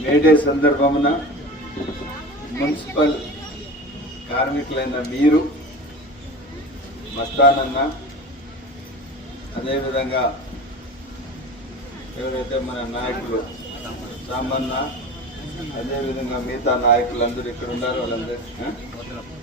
May Day సందర్భమున municipal కార్మికులైన మీరు, మస్తానన్న, అదేవిధంగా ఎవరైతే మన నాయకులు సామన్న, అదేవిధంగా మిగతా నాయకులందరూ ఇక్కడ ఉన్నారు. వాళ్ళందరూ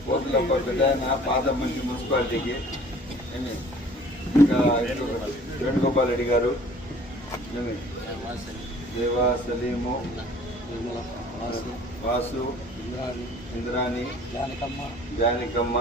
కోతుల పెద్ద పాత మంచి మున్సిపాలిటీకి ఇంకా వేణుగోపాల్ రెడ్డి గారు, దేవా, సలీము, వాసు, ఇంద్రాణి, జానికమ్మ,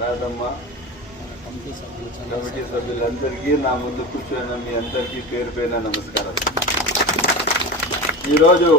రాధమ్మ, కమిటీ సభ్యులందరికీ నా ముందు కూర్చొని మీ అందరికీ పేరు పైన నమస్కారం. ఈరోజు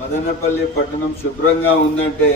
మదనపల్లి పట్టణం శుభ్రంగా ఉందంటే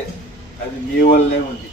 అది మీ వల్లనే ఉంది.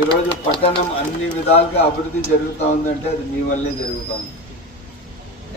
ఈరోజు పట్టణం అన్ని విధాలుగా అభివృద్ధి జరుగుతూ ఉందంటే అది మీ వల్లే జరుగుతూ ఉంది.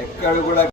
ఎక్కడ కూడా